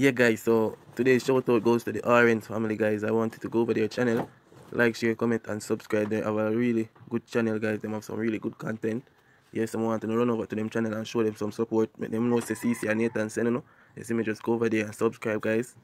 Yeah guys, so today's shout out goes to the Orange family guys. I wanted to go over their channel, like, share, comment and subscribe. They have a really good channel guys. They have some really good content. Yes, I want to run over to them channel and show them some support. Make them know say CC and Nathan send you know. You see me, just go over there and subscribe guys.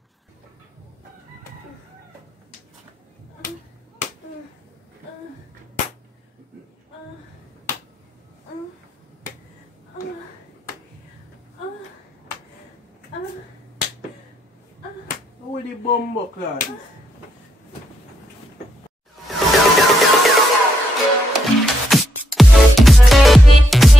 Who the bumbo class?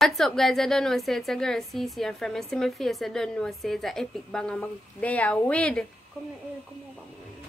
What's up guys? I don't know say it's a girl CC and from I see my face I don't know say it's an epic bang. I'm there with come here, come over man.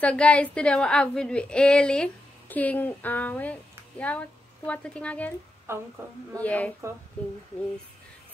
So guys, today we have with Ailey King wait, yeah, what's the king again? Uncle. Yeah, uncle. King, yes.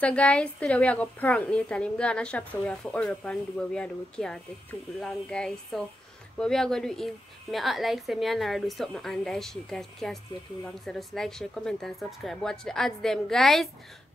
So guys, today we are gonna prank Nathan. Him gonna shop, so we have to hurry up and do what we are doing. We can't take too long guys. So what we are gonna do is me act like say me and Nara do something and that shit guys. We can't stay too long. So just like, share, comment and subscribe. Watch the ads them guys.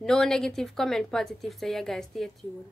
No negative comment, positive. So yeah guys, stay tuned.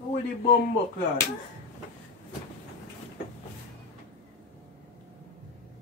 Who the bumbo class?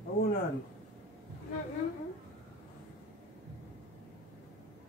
How not?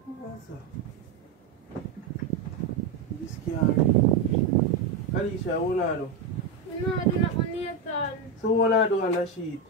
What's that? This scary. Alicia, how not? No, I do not want Nathan. So what I do on the sheet?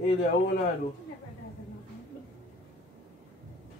Elia, how not do?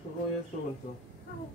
So how you sound so? How?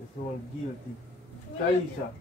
You sound guilty. Kalisha,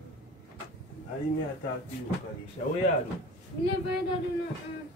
I may talk to you, Kalisha. What you do? We never had to do nothing.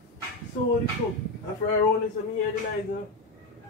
So what the fuck? After I run this, I'm here the night now.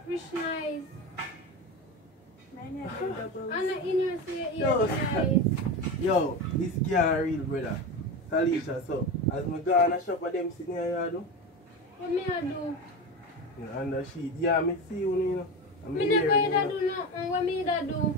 Fish nice. Mine are good doubles. I'm not in here say Yo. nice. Yo, this girl real brother. Kalisha, so as my go and shop at them sitting here, you do? What me I do? You know, under sheet. Yeah, me see you, know. Me never had to do nothing. What me I do?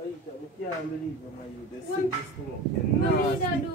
I can't believe you just sick this thing up. You're What me nasty. do?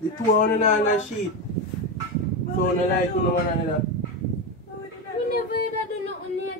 The two on the sheet. So on the like you know one another. What would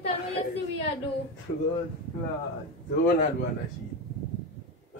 Nathan, what you see we are do? Don't fly. Don't add one that sheet.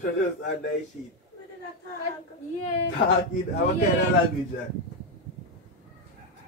Just add that sheet. We did a talk. Yeah. Talking, what kind Yeah. of language that?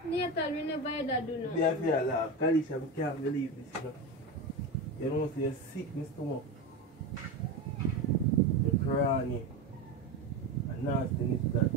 Nathan, we never had that do They nothing. have to laugh. Kalisha, I can't believe this, you know. You know, so you're sick in the stomach. You're crying. And nasty is that.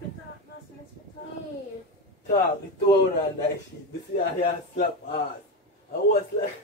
We talk, nothing is we talk. Yeah. Talk, it's 2 hours and that shit. This is how slap ass. I was like,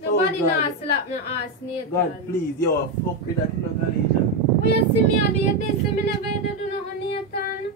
Nobody oh, now God. slap no ass, Nathan. God, please, yo, fuck with that, you know, Kalisha. When you see me and do this, me never had to do nothing, Nathan.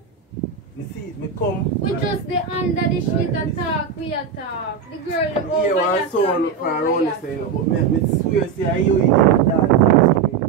Me see it, me come. We and- just the under the sheet Right. attack, we attack. The girl the Yeah, over one here sound me from over around here. the side, but me swear, say, I you in the dance or something.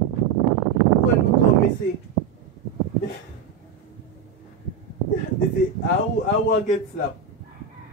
When me come, me see. They say, I want to get slapped.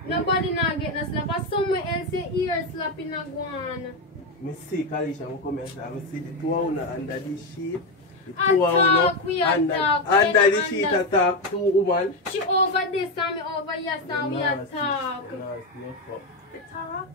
Nobody now get no slap. Or somewhere else your ear slapping a go on. Me see Kalisha, I come here, so I see the 2 hours under this sheet. The I 2 hours talk, we are under, talk, we under are the sheet under. attack 2 women. She over this and me over here, so we Nasty, attack. nasty, you fuck. We talk.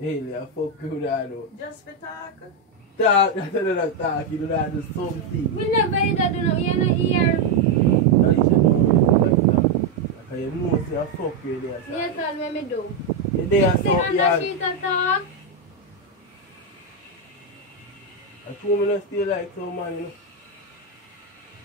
Hey, I fuck you that though. Just we talk. Talk, that's another talk, you know that do something. We never either do no ear no ear. Kalisha don't really like that. Because you know, say I fuck you there. so- Nathan, what me do? You there, See so, under yeah. sheet attack? I told me not stay like some man, you know.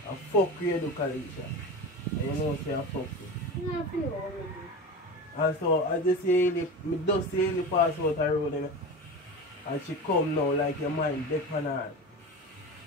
I fuck you, do Kalisha. And you know, say I fuck you. No, I feel what me do. And so I just say, me just say the pass out the road, you know. And she come now like your mind deaf on her.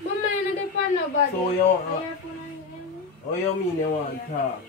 But mine no depend nobody. So you Are your phone on you? What you mean you want Yeah. talk?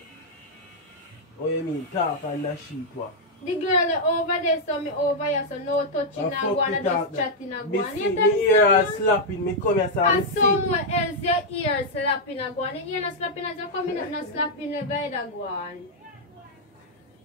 What you mean talk on the sheet what? The girl over there, so me over here, so no touching I and fuck go on with and talk just chatting and Me go on. see You me ear tell and me slapping, me come here so I and see. somewhere else your ear slapping and go on. The ear not slapping as you come in, not slapping the bed and go on.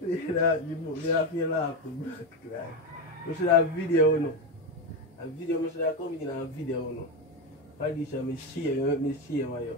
You have to laugh to black like. We should have video, you know. A video, we should have come in a video, you know. Kalisha, me share, you make me share my yo.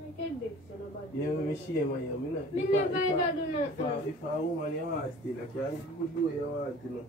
I get this, so nobody. You make me share my yo. Me not. Me if never I- ever do nothing. If a woman you want to steal, like, you do what you want, you know.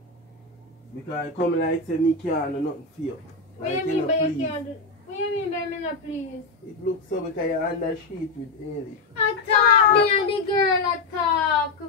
Because I come like say me can't do nothing for you. What Like, you mean know, by you please. can't do? What you mean by me not please? It looks so because you're under sheet with Ailey. Attack me and the girl attack.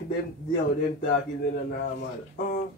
Them talking in the normal.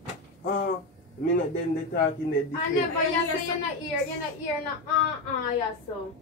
Me not them they talking they I different. never you say you not ear no yeah so.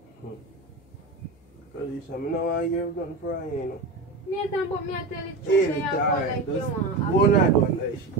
Kalisha, me no want to hear nothing from you, you know. Nathan, but me I tell the truth, Ailey, so you go alright, like you just want. go on do under sheet.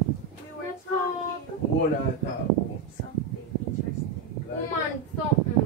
We were Let's talking. Go on talk. Something interesting. Like, Woman, something.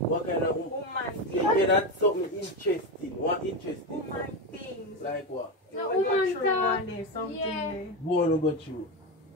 what kind of Woman yeah, things. that's something interesting. What interesting? Woman things. Like what? No, We go woman through talk. one day, something Yeah. there. Go on go through.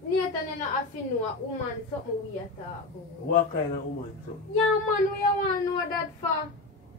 Nathan, you know, have to know a woman something we talk about. What kind of woman so? Yeah, man, we want to know that for.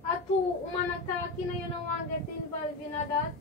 A two woman talking, you don't want to get involved in that.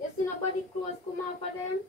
You see nobody close come out for them?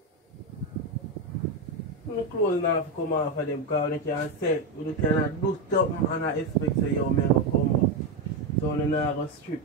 No clothes now have to come off of them because they can say, you cannot do something and I expect say, yo, me go come out. So they not go strip.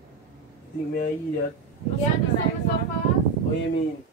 Think me a idiot? Yeah, do something so fast? What you mean?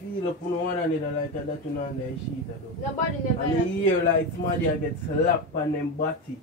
Feel up on one another like that you know on the sheet. Though. Nobody never And me hear like somebody a get slapped on them body.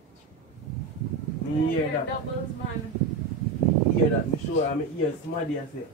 Me hear that. Doubles, man. Hear that. Me sure I me hear somebody a say,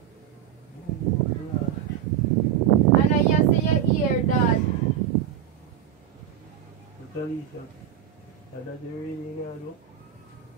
I know you say you hear that. Kalisha, that you really know do?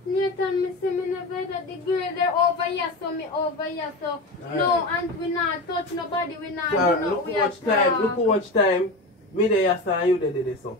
Nathan, me say me never that the girl there over here, so me over here, so no, and we not touch nobody, we not Sir, do no look we how much time, look how much time me there yesterday and you there so.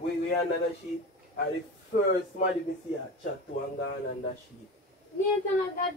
We under the sheet are the first man we see a chat to and gone on that sheet. Nathan, that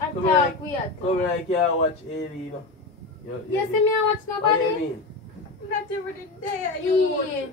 Come attack like, we attack. come like you watch Ailey, you know. You see me I watch What do you nobody? mean? Not even there, you Yeah.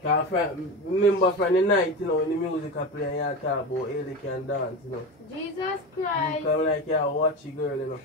Cause remember from the night, you know, when the music a play and you talk about Ailey can dance, you know. Jesus You Christ. come like you watch a girl, you know.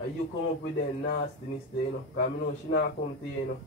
And you come up with that nastiness there, you know. Cause I know she not come to you, you know.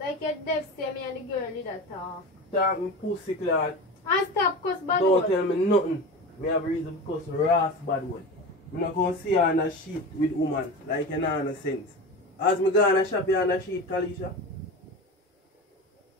Like your deaf say me and the girl did that talk. Talk me pussy clad. And stop cuss bad Don't word. tell me nothing. Me have a reason because Ross bad word. I'm not gonna see her on a sheet with woman like you know no sense. As me go on a shop you on a sheet, Kalisha.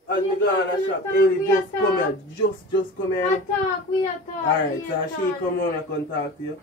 As me go on a shop, Haley just come here. Just come here. I talk, we a talk. Alright, we so a she talk. come round and come talk to you.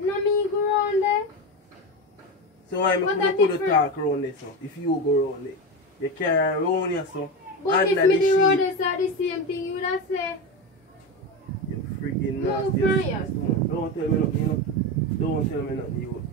No me go round there. So why me What could a put difference. talk round this so if you go round it. You carry around you so. But if under me the the road sheet. is the same thing, you would have say. You freaking Move nasty. from as- here. Don't tell me nothing, you know. Don't tell me nothing, you.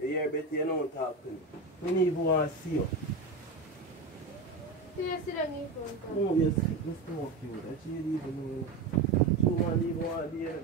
You hear better, you don't talk to me. We need to want to see you. So you sit down in front of me. No, you sit, just talk to you. That you even know. You want to even want to be here.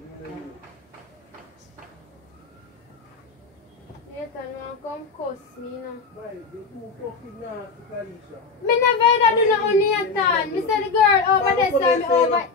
Later, you come cuss me, you know. Right, you too fucking nasty, Kalisha. Me never heard do nothing Nathan. Me say the girl over there saw me over.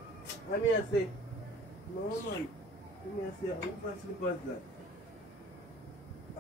I mean, I say, no man. I mean, I say, I'm going to slippers that.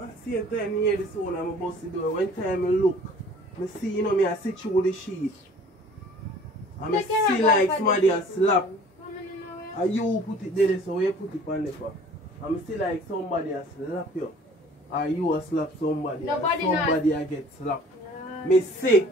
At the same time, I hear the sound, I'm about to do it. When time I look, I see, you know, me, I see through the sheet. And I see like somebody has slap. And you put it there, so you put it on the back. And I see like somebody has slap you. Or you a slap somebody. Nobody or somebody a get slapped. Yeah. Me say,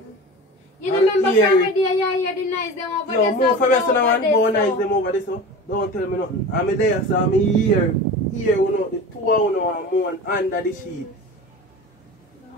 You and remember hear from it. where you hear the nice them over yo, there. move from so your man, over go there, nice them over there, so. Don't tell me nothing. I'm there, so I'm here, you know, the two of you are more under the sheet.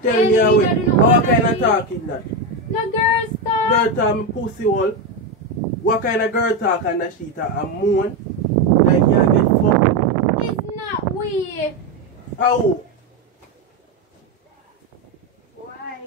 Tell Hey, me you away. don't know What under kind of sheet. talk is that? No girl stop. Girl talk, me pussy hole. What kind of girl talk on the sheet? A moan? Like you get fucked? It's not weird. How? Why?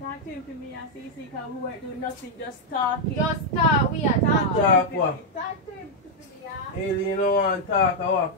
Talk to him for me and see because we weren't doing nothing, just talking. Just talk, we are talk talk. to Talk him what? for me. Talk to him for me, yeah. Haley, you don't want to talk or what?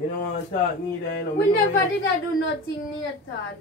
You don't want to talk neither, you know. We me know never you- did I do nothing, Nathan.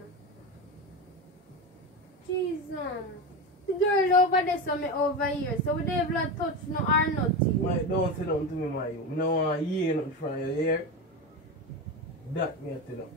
Jesus. The girl over there saw me over here, so we never touch no or nothing. Mike, don't say nothing to me, man. I don't want to hear nothing from you, hear? That me tell you.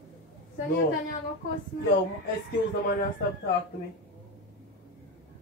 So No. Nathan, you gonna cuss me? Yo, excuse the man and stop talking to me.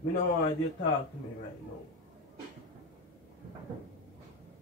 Me don't want you to talk to me right now.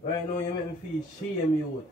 Right now you make me feel shame, you.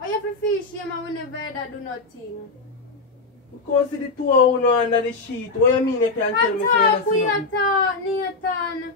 Oh, you have to feel shame and we never had do nothing. Because see the two of you under the sheet. What you mean you can't tell me say you I don't talk, we see are nothing? talk, Nathan.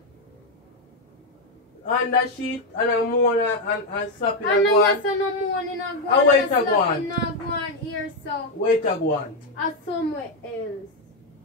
Under sheet and I'm more and slapping And and now go you on. say no more, you know, go How on wait and a go slap on? you not go on here, so. Wait a go on. Or somewhere else.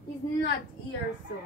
It's not here, so.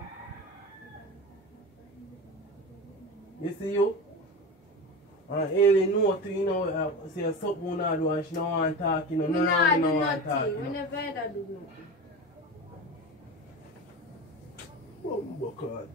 You see you? And Haley know to, you know, say something you not do and she don't want to talk, you know. We No, not no, do no want to talk, nothing. you We know. never had do nothing. Oh my God.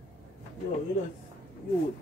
Yo, you know,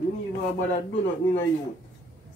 you need to bother do nothing in a youth.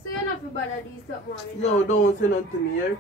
So you not feel bother do something more. you Yo, know? don't say nothing to me here.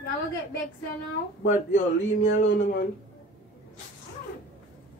You gonna get vexed now? But yo, leave me alone, man.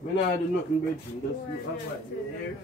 Me not do nothing, Bridget. Just avoid me here.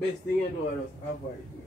Best thing you do is just avoid me.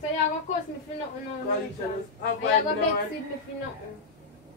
So you gonna curse me for nothing now? Kalisha, just And avoid you me gonna now. vex with me for nothing?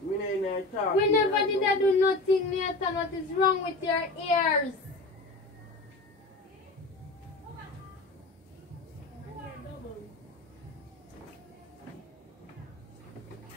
Me not in there talk. We never did I do nothing, Nathan. What is wrong with your ears?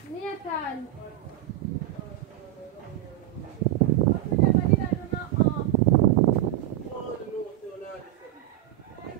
Nathan. We never did I do nothing.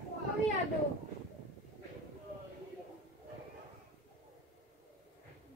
What we are do?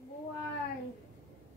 Why?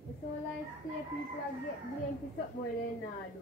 It's so like say people are get blamed for something more than not do.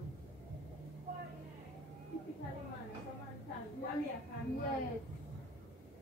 Typically, man, someone can. What me I can. Yes.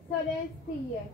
So they stay.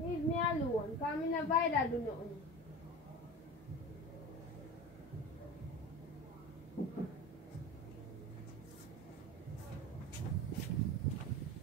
Leave me alone, because I never had do nothing.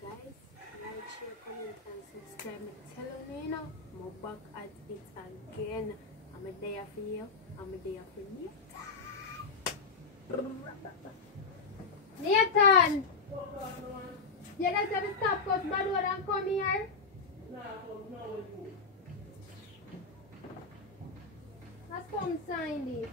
Guys, like, share, comment, and subscribe. I'm telling you, you know, I'm back at it again. I'm there for you. I'm there for you. Nathan! You don't have to stop because bad word and come here. find it.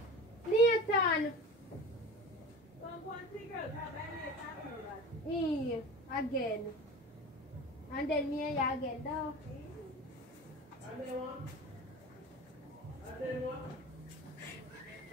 Nathan. Again. And then me and you again, though.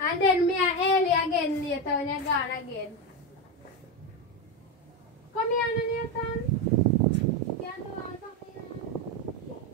And then me and Ellie again later when you're gone again. Come here, Nathan. Can't do something.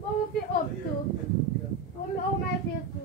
What will be up to? How my face to?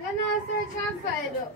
Then I search outside.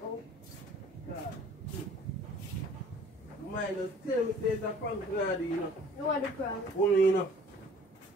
Mine just tell me say it's a prank, you know. You want the prank? Only, you know.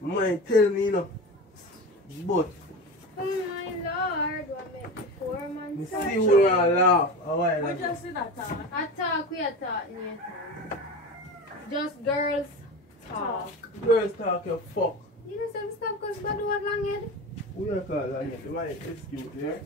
Mine tell me, you know. But, Oh my lord, what make the poor man me search? see we all laugh a while We ago. just see that talk. I talk, we are talking here. Just girls talk. Girls talk your fuck. You know some stuff because bad what long head? We are called that yet. You might excuse me, yeah?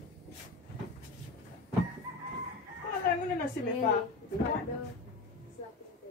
How long you not see me for? Bad dog.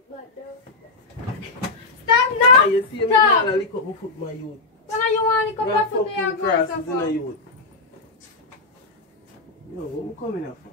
Bad dog. Stop now! Ah, you see me Stop! now lick up my foot, my youth. When are you want to come Your back to the fucking grass is in a youth. Yo, what am I coming here for?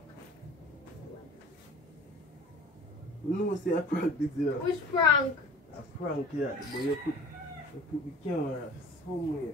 You know say I prank this here. Which prank? A prank here, but you put the camera somewhere.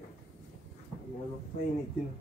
You wanna find it, you know.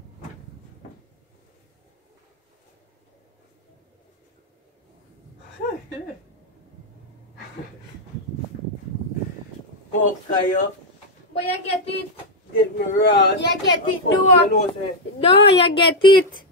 Fuck Kaya, But you get it. get me right. You get it, Fuck, do you know say, No, you get it.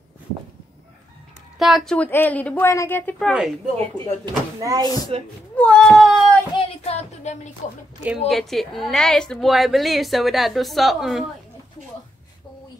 Talk to with Ellie. The boy not get it prank. right, don't put that in the Nice. Boy, Ellie talk to them. Lick up me toe. Him get it nice. The boy believe so with that do something. Boy, me toe. Oy.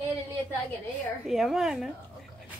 Ellie later again here. Yeah, man.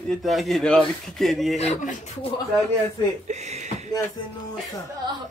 You talking about me kicking your head. Me toe. So me I say no sir.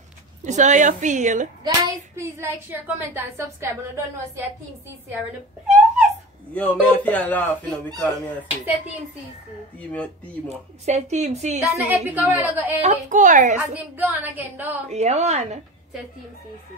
So how you feel? Guys, please like, share, comment, and subscribe. And I don't know, see a Team CC already. Please. Yo, me I feel laugh, you know, because me I say Say Team CC. team. Say Team CC. That's the epic a while ago, Ellie. Of course. As him gone again, though. Yeah, man. Say Team CC.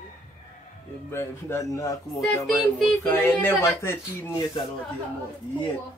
You better that not come out Say of my Team mouth. CC, Because no you need never to said Team Nathan out of your mouth. Yeah. Poor.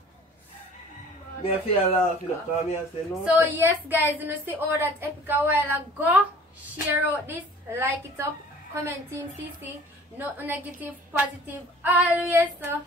Me I feel laugh, you know, because me I say no. So yes guys, you know see all that epic a while ago. Share out this, like it up, comment Team CC, no negative, positive, always. So